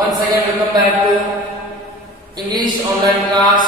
Once again, welcome back to English online class.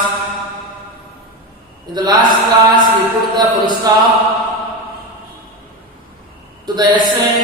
In the last class, we put the full stop to the essay.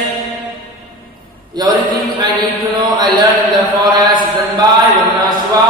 Everything I need to know I learned in the forest done by Varnashva.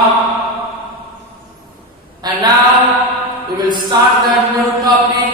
And now we will start that new topic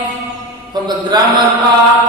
from the grammar part.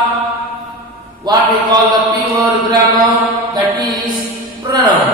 What we call the pure grammar, that is pronoun,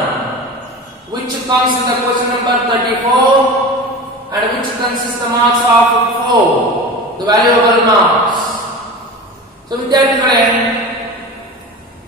which comes in the question number 34 and which consists the marks of 4, the valuable marks. So ವಿದ್ಯಾರ್ಥಿಗಳೇ,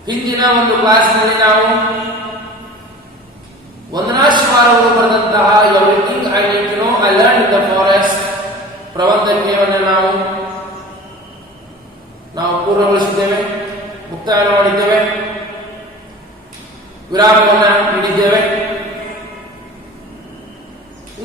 ಹಿಂದಿನ ಒಂದು ಕ್ಲಾಸ್ನಲ್ಲಿ ನಾವು ವಂದನಾಶ್ವಾರವರು ಬರೆದಂತಹ everything I need to know I learn in the forest ಪ್ರಬಂಧಕ್ಕೆಯನ್ನು ನಾವು ಪೂರ್ಣಗೊಳಿಸಿದ್ದೇವೆ, ಮುಕ್ತಾಯ ಮಾಡಿದ್ದೇವೆ, ವಿರಾಮವನ್ನು ನೀಡಿದ್ದೇವೆ.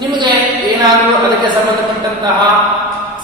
ನಿಮಗೆ ಏನಾದರೂ ಅದಕ್ಕೆ ಸಂಬಂಧಪಟ್ಟಂತಹ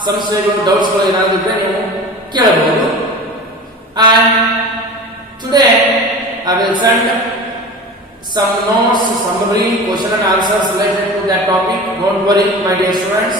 ಸಂಶಯಗಳು, ಡೌಟ್ಸ್ಗಳು ಏನಾದರೂ ಇದ್ದರೆ ನೀವು ಕೇಳಬಹುದು. And today I will send some notes, summary, question and answers related to that topic. Don't worry, my dear students.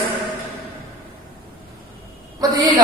ಮತ್ತೆ ಈಗ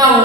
ನಾವು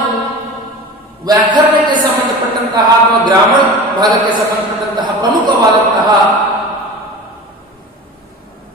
ವ್ಯಾಕರಣಕ್ಕೆ ಸಂಬಂಧಪಟ್ಟಂತಹ ಅಥವಾ ಗ್ರಾಮರ್ ಭಾಗಕ್ಕೆ ಸಂಬಂಧಪಟ್ಟಂತಹ ಪ್ರಮುಖವಾದಂತಹ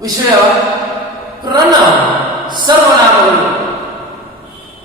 ವಿಷಯ ಪ್ರನೌನ್, ಸರ್ವನಾಮಗಳು.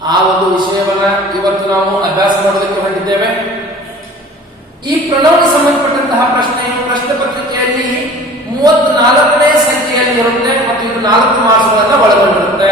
ಆ ಒಂದು ವಿಷಯವನ್ನ ಇವತ್ತು ನಾವು ಅಭ್ಯಾಸ ಮಾಡೋದಕ್ಕೆ ಹೊರಟಿದ್ದೇವೆ. ಈ ಪ್ರನೌನ್ ಸಂಬಂಧಪಟ್ಟಂತಹ ಪ್ರಶ್ನೆಯು ಪ್ರಶ್ನೆ ಪತ್ರಿಕೆಯಲ್ಲಿ 34ನೇ ಸಂಖ್ಯೆಯಲ್ಲಿ ಇರುತ್ತೆ ಮತ್ತು ಇದು 4 ಮಾರ್ಕ್ಸ್ಗಳನ್ನು ಒಳಗೊಂಡಿರುತ್ತೆ.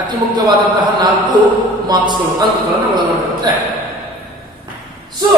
ಅತಿ ಮುಖ್ಯವಾದಂತಹ 4 ಮಾರ್ಕ್ಸ್ಗಳು, ಅಂಕಗಳನ್ನು ಒಳಗೊಂಡಿರುತ್ತೆ. So,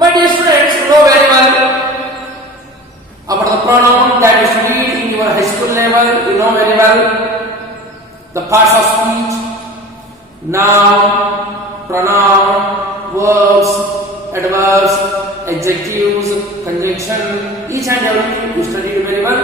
my dear students, you know very well about the pronoun that you studied in your high school level. You know very well the parts of speech, noun, pronoun, verbs, adverbs, adjectives, conjunction, each and everything you studied very well.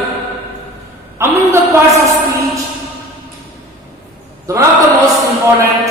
Among the parts of speech, the one of the most important,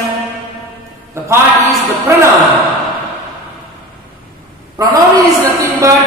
the part is the pronoun. Pronoun is nothing but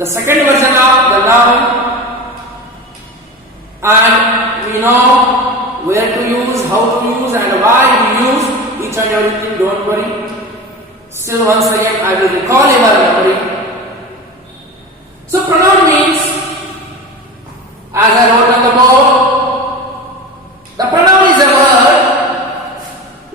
the second version of the noun, and we know where to use, how to use, and why we use each and everything. Don't worry. Still once again I will recall your memory. So pronoun means, as I wrote on the board, the pronoun is a word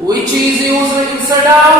which is used instead of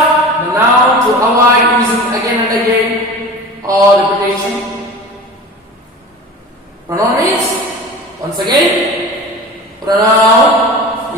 the noun to avoid using again and again or repetition. Pronoun means, once again, pronoun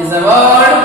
is a word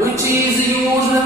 which is used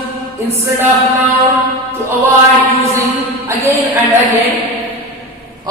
instead of noun to avoid using again and again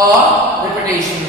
or repetition.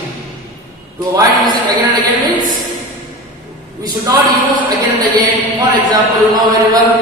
To avoid using again and again means we should not use again and again. For example, you know very well,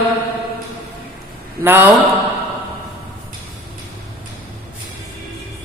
now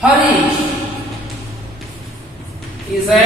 Harish is a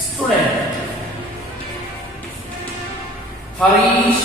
student. Harish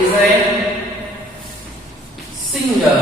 is a singer.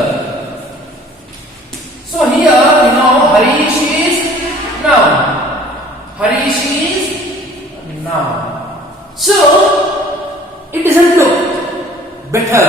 So here you know Harish is noun. Harish is noun. So it doesn't look better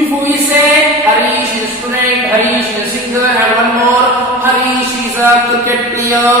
if we say Harish is a student, Harish is a singer, and one more, Harish is a cricket player.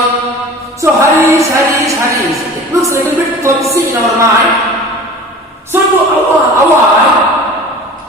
So Harish. It looks a little bit clumsy in our mind. So to avoid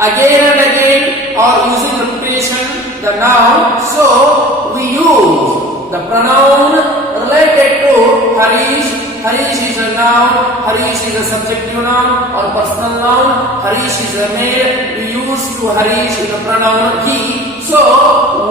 again and again or using repetition the noun, so we use the pronoun related to Harish. Harish is a noun, Harish is a subjective noun or personal noun, Harish is a male, we use to Harish in the pronoun he. So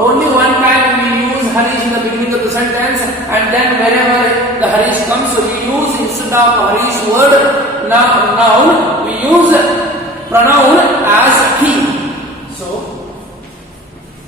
only one time we use Harish in the beginning of the sentence, and then wherever the Harish comes, so we use instead of Harish word noun, we use pronoun as he. So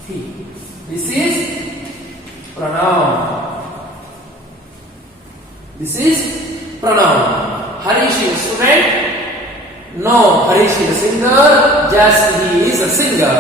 he. This is pronoun. This is pronoun. Harish is a student. No, Harish is a singer. just he is a singer.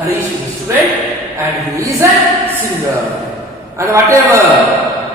Harish is a student and he is a singer. And whatever,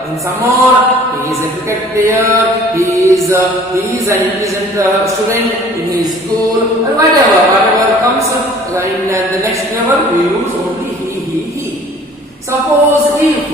in some more, he is a cricket player, he is an intelligent student in his school, and whatever comes in the next level, we use only he. Suppose if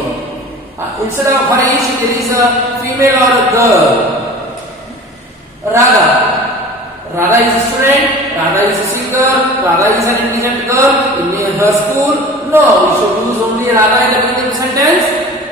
instead of Harish there is a female or a girl, Radha is a student, Radha is a singer, Radha is an intelligent girl in her school. No, we should use only Radha in the beginning of the sentence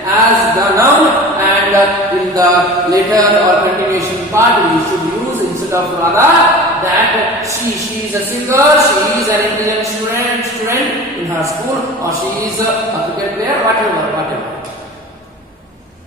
as the noun, and in the later or continuation part we should use instead of Radha that she is a singer, she is an intelligent student in her school, or she is a cricket player, whatever.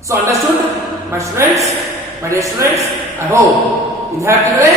So understood, my students, my dear students? I hope ವಿದ್ಯಾರ್ಥಿಗಳೇ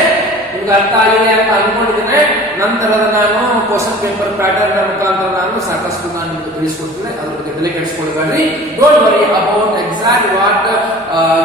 ನಿಮಗೆ ಅರ್ಥ ಆಗಿದೆ ಅಂತ ಅನ್ಕೊಂಡಿದ್ದೇನೆ. ನಂತರದ ನಾನು question paper pattern ಮುಖಾಂತರ ನಾನು ಸಾಕಷ್ಟು ನಾನು ನಿಮಗೆ ತಿಳಿಸ್ಕೊಡ್ತೇನೆ. ಅದ್ರ ಬಗ್ಗೆ ತಲೆ ಕೆಡಿಸ್ಕೊಳ್ಬೇಡ್ರಿ. Don't worry about exact what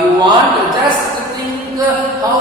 you want, just think how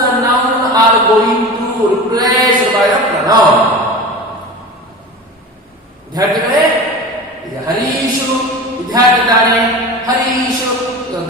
the noun are going to replace by the pronoun. ವಿದ್ಯಾರ್ಥಿಗಳೇ, ಈಗ ಹರೀಶ್ ವಿದ್ಯಾರ್ಥಿ ಇದ್ದಾನೆ, ಹರೀಶ್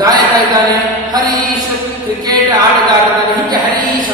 ಗಾಯಕ ಇದ್ದಾನೆ, ಹರೀಶ್ ಕ್ರಿಕೆಟ್ ಆಟಗಾರ ಇದ್ದಾನೆ. ಹೀಗೆ ಹರೀಶ್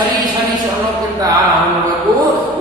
ಅನ್ನೋಕ್ಕಿಂತ ನಾವು ನೋಡಬೇಕು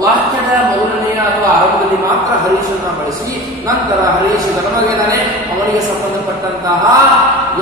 ವಾಕ್ಯದ ಮೊದಲನೆಯ ಅಥವಾ ಆರಂಭದಲ್ಲಿ ಮಾತ್ರ ಹರೀಶ್ ಅನ್ನ ಬಳಸಿ, ನಂತರ ಹರೀಶ್ ಗಮನವಾಗಿದ್ದಾನೆ, ಅವನಿಗೆ ಸಂಬಂಧಪಟ್ಟಂತಹ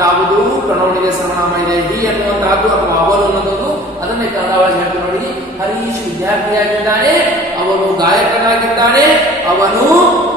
ಯಾವುದು ಪ್ರಣವನಿಗೆ ಸರ್ವನಾಮ ಇದೆ, ಹಿ ಅನ್ನುವಂತಹದ್ದು ಅಥವಾ ಅವನು ಅನ್ನೋದು ಅದನ್ನೇ ಕನ್ನಡವಾಗಿ ಹೇಳ್ತು ನೋಡಿ. ಹರೀಶ್ ವಿದ್ಯಾರ್ಥಿಯಾಗಿದ್ದಾನೆ, ಅವನು ಗಾಯಕನಾಗಿದ್ದಾನೆ, ಅವನು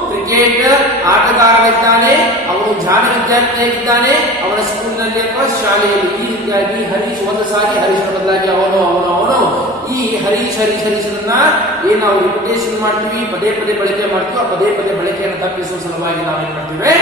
ಕ್ರಿಕೆಟ್ ಆಟಗಾರನಿದ್ದಾನೆ, ಅವನು ಜಾಣ ವಿದ್ಯಾರ್ಥಿಯಾಗಿದ್ದಾನೆ, ಅವನ ಸ್ಕೂಲ್ನಲ್ಲಿ ಅಥವಾ ಶಾಲೆಯಲ್ಲಿ. ಈ ರೀತಿಯಾಗಿ ಹರೀಶ್ ಒಂದು ಸಾರಿ ಹರೀಶ್ ಬದಲಾಗಿ ಅವನು ಈ ಹರೀಶ್ ಏನ್ ನಾವು ರಿಪಿಟೇಷನ್ ಮಾಡ್ತೀವಿ, ಪದೇ ಬಳಕೆ ಮಾಡ್ತೀವಿ. ಆ ಪದೇ ಬಳಕೆಯನ್ನು ತಪ್ಪಿಸುವ ಸಲುವಾಗಿ ನಾವು ಏನ್ ಮಾಡ್ತೀವಿ,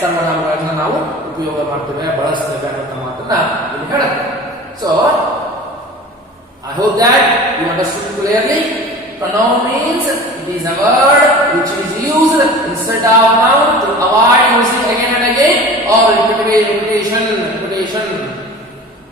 ಸರ್ವನಾಮಗಳನ್ನ ನಾವು ಉಪಯೋಗ ಮಾಡ್ತೇವೆ, ಬಳಸ್ತೇವೆ ಅನ್ನೋ ಮಾತನ್ನ ಇಲ್ಲಿ ಹೇಳುತ್ತೆ. So I hope that you understood clearly. Pronoun means it is a word which is used instead of noun to avoid using again and again or repetition.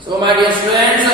So my dear students,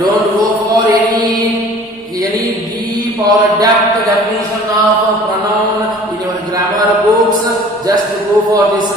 don't go for any deep or depth definition of a pronoun in your grammar books. Just go for this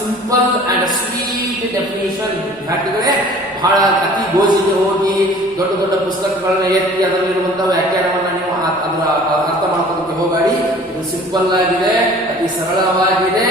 simple and sweet definition. ವಿದ್ಯಾರ್ಥಿಗಳೇ, ಬಹಳ ಅತಿ ಗೋಜಿಗೆ ಹೋಗಿ ದೊಡ್ಡ ಪುಸ್ತಕಗಳನ್ನ ಎತ್ತಿ ಅದರಲ್ಲಿರುವಂತಹ ವ್ಯಾಖ್ಯಾನವನ್ನ ನೀವು ಅದರ ಅರ್ಥ ಮಾಡ್ಕೊಳ್ಳೋಕೆ ಹೋಗಬೇಡಿ. ಇದು ಸಿಂಪಲ್ ಆಗಿದೆ, ಅತಿ ಸರಳವಾಗಿದೆ.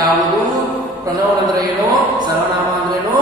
ಯಾವುದು ಪ್ರನೌನ್ ಅಂದ್ರೆ ಏನು, ಸರ್ವನಾಮ ಅಂದ್ರೇನು,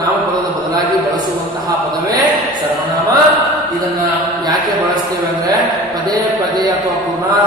ನಾಮಪದದ ಬದಲಾಗಿ ಬಳಸುವಂತಹ ಪದವೇ ಸರ್ವನಾಮ. ಇದನ್ನ ಯಾಕೆ ಬಳಸ್ತೇವೆ ಅಂದ್ರೆ ಪದೇ ಅಥವಾ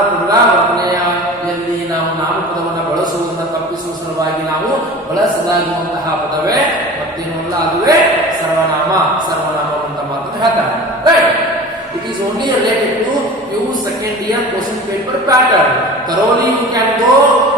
ಪುನರಾವರ್ತನೆಯಲ್ಲಿ ನಾವು ನಾಮಪದವನ್ನು ಬಳಸುವುದನ್ನು ತಪ್ಪಿಸುವ ಸಲುವಾಗಿ ನಾವು ಬಳಸಲಾಗುವಂತಹ ಪದವೇ ಮತ್ತೇನಲ್ಲ, ಅದುವೇ ಸರ್ವನಾಮ ಅಂತ ಮಾತು ಹೇಳ್ತಾರೆ. Right, it is only related to use second year question paper pattern. Thoroughly you can go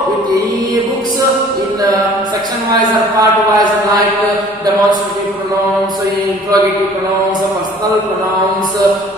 with any books in section wise or part wise, like demonstrative pronouns, interrogative pronouns, personal pronouns,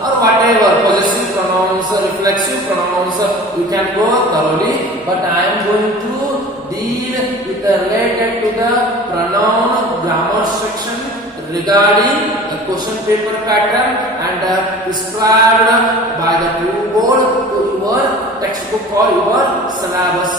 or whatever, possessive pronouns, reflexive pronouns. You can go thoroughly, but I am going to deal with the related to the pronoun grammar section regarding the question paper pattern and prescribed by the blue board to your textbook or your syllabus.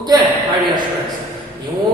Okay, my dear students, ನೀವು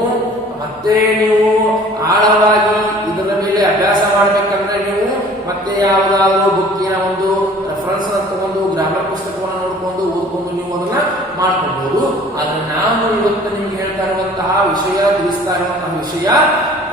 ಆಳವಾಗಿ ಇದರ ಮೇಲೆ ಅಭ್ಯಾಸ ಮಾಡಬೇಕಂದ್ರೆ ನೀವು ಮತ್ತೆ ಯಾವುದಾದ್ರೂ ಬುಕ್ಕಿನ ಒಂದು ರೆಫರೆನ್ಸ್ ತಗೊಂಡು ಗ್ರಾಮರ್ ಪುಸ್ತಕವನ್ನು ನೋಡ್ಕೊಂಡು ಓದ್ಕೊಂಡು ನೀವು ಅದನ್ನ ಮಾಡ್ಕೊಬಹುದು. ಆದ್ರೆ ನಾನು ಇವತ್ತು ನಿಮ್ಗೆ ಹೇಳ್ತಾ ಇರುವಂತಹ ವಿಷಯ, ತಿಳಿಸ್ತಾ ಇರುವಂತಹ ವಿಷಯ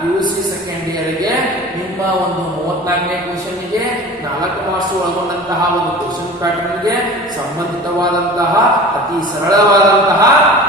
PUC ಸೆಕೆಂಡ್ ಇಯರ್ಗೆ ನಿಮ್ಮ ಒಂದು 34ನೇ ಕ್ವೆಶ್ಚನ್ಗೆ 4 ಮಾರ್ಕ್ಸ್ ಒಳಗೊಂಡಂತಹ ಒಂದು ಕ್ವೆಶ್ಚನ್ ಪ್ಯಾಟರ್ನ್ಗೆ ಸಂಬಂಧಿತವಾದಂತಹ ಅತಿ ಸರಳವಾದಂತಹ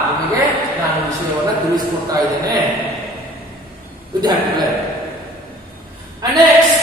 ನಿಮಗೆ ನಾನು ವಿಷಯವನ್ನು ತಿಳಿಸಿಕೊಡ್ತಾ ಇದ್ದೇನೆ ವಿದ್ಯಾರ್ಥಿಗಳೇ. And next,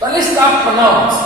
the list of pronouns.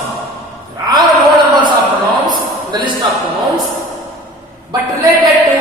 There are more numbers of pronouns, the list of pronouns, but related to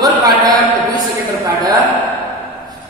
your pattern, the PUC second pattern,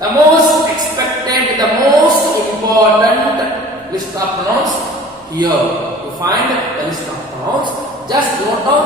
the most expected, the most important list of pronouns here. You find the list of pronouns. Just note down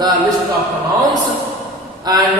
the list of pronouns, and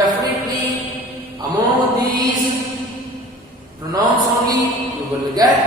definitely among these pronouns only you will get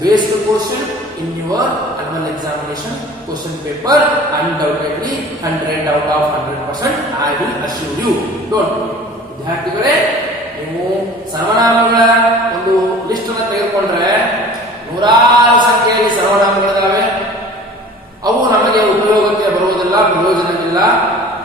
based question in your annual examination. examination question paper undoubtedly 100 out of 100% I will assure you. Don't worry. ವಿದ್ಯಾರ್ಥಿಗಳೇ, ನೀವು ಸರ್ವನಾಮಗಳ ಒಂದು list ಅನ್ನು ತೆಗೆದುಕೊಂಡ್ರೆ ನೂರಾರು ಸಂಖ್ಯೆಯಲ್ಲಿ ಸರ್ವನಾಮಗಳಿದ್ದಾವೆ. ಅವು ನಮಗೆ ಉಪಯೋಗಕ್ಕೆ ಬರುವುದಿಲ್ಲ, ಪ್ರಯೋಜನವಿಲ್ಲ.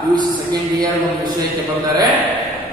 ಪಿಯುಸಿ ಸೆಕೆಂಡ್ ಇಯರ್ ಒಂದು ವಿಷಯಕ್ಕೆ ಬಂದರೆ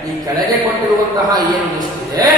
ಈ ಕೆಳಗೆ ಕೊಟ್ಟಿರುವಂತಹ ಏನು ಲಿಸ್ಟ್ ಇದೆ,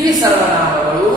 ಈ ಸರ್ವನಾಮಗಳು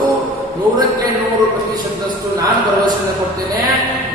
100% ನಾನು ಭರವಸೆಯನ್ನು ಕೊಡ್ತೇನೆ.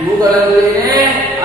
ಇವುಗಳಲ್ಲಿನೇ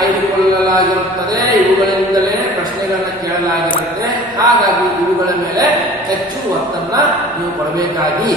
ಆಯ್ದುಕೊಳ್ಳಲಾಗಿರುತ್ತದೆ, ಇವುಗಳಿಂದಲೇ ಪ್ರಶ್ನೆಗಳನ್ನ ಕೇಳಲಾಗಿರುತ್ತೆ. ಹಾಗಾಗಿ ಇವುಗಳ ಮೇಲೆ ಹೆಚ್ಚು ಒತ್ತನ್ನ ನೀವು ಕೊಡಬೇಕಾಗಿ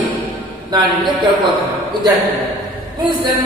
ನಾನು ನಿಮಗೆ ಕೇಳ್ಕೊಳ್ತೇನೆ ವಿದ್ಯಾರ್ಥಿಗಳು. Means then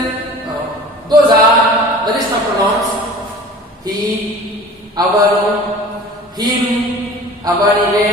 those are the list of pronouns. He, ಅವನು, him, ಅವನಿಗೆ,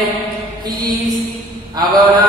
his, ಅವನ,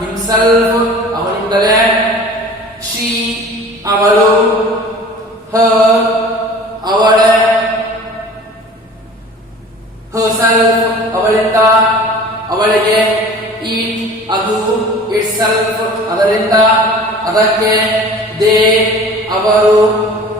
himself, ಅವನಿಂದಲೇ, she, ಅವಳು, her, ಅವಳೇ, herself, ಅವಳಿಂದ, ಅವಳಿಗೆ, it, ಅದು, itself, ಅದರಿಂದ, ಅದಕ್ಕೆ, they, ಅವರು,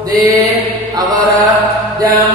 they, ಅವರ, them,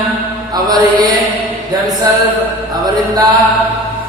ಅವರಿಗೆ, themselves, ಅವರಿಂದ,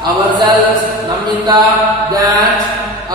ourselves, ನಮ್ಮಿಂದ, that,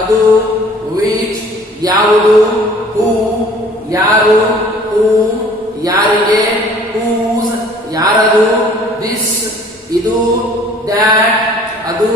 ಅದು, which, ಯಾವುದು, who, ಯಾರು, whom, ಯಾರಿಗೆ, whose, ಯಾರದು, this, ಇದು, that, ಅದು,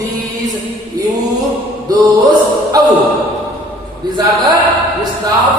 these, ಇವು, those, ಅವು. These are the list of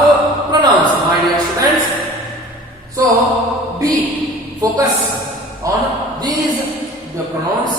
pronouns, my dear students. So, B, focus on these the pronouns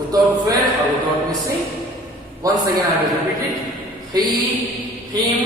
without fail or without missing. Once again, I will repeat it. He, him,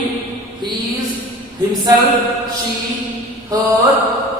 his, himself, she, her,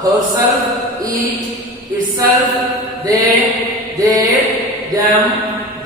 herself, it, itself, they, them,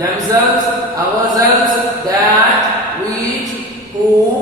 themselves, ourselves, that, which, whom,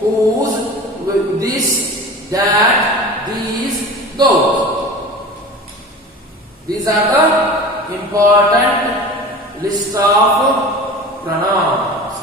whose, this, that, these, those. These are the important list of pronouns,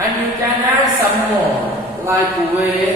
and you can add some more like where,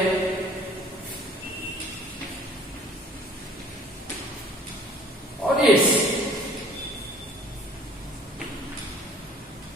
or is,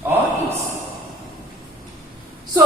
or is. So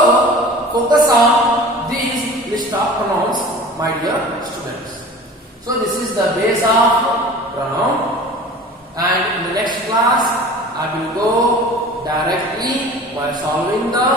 focus on these list of pronouns, my dear students. So this is the base of pronoun, and in the next class I will go directly by solving the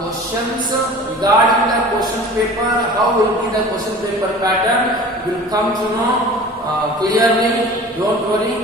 questions regarding the question paper. How will be the question paper pattern will come to know clearly. Don't worry.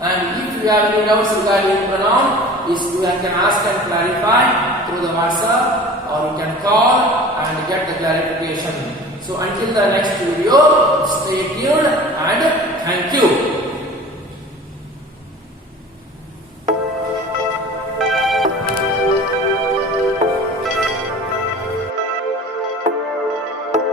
And if you have any doubts regarding pronoun, you can ask and clarify through the WhatsApp, or you can call and get the clarification. So until the next video, stay tuned and thank you.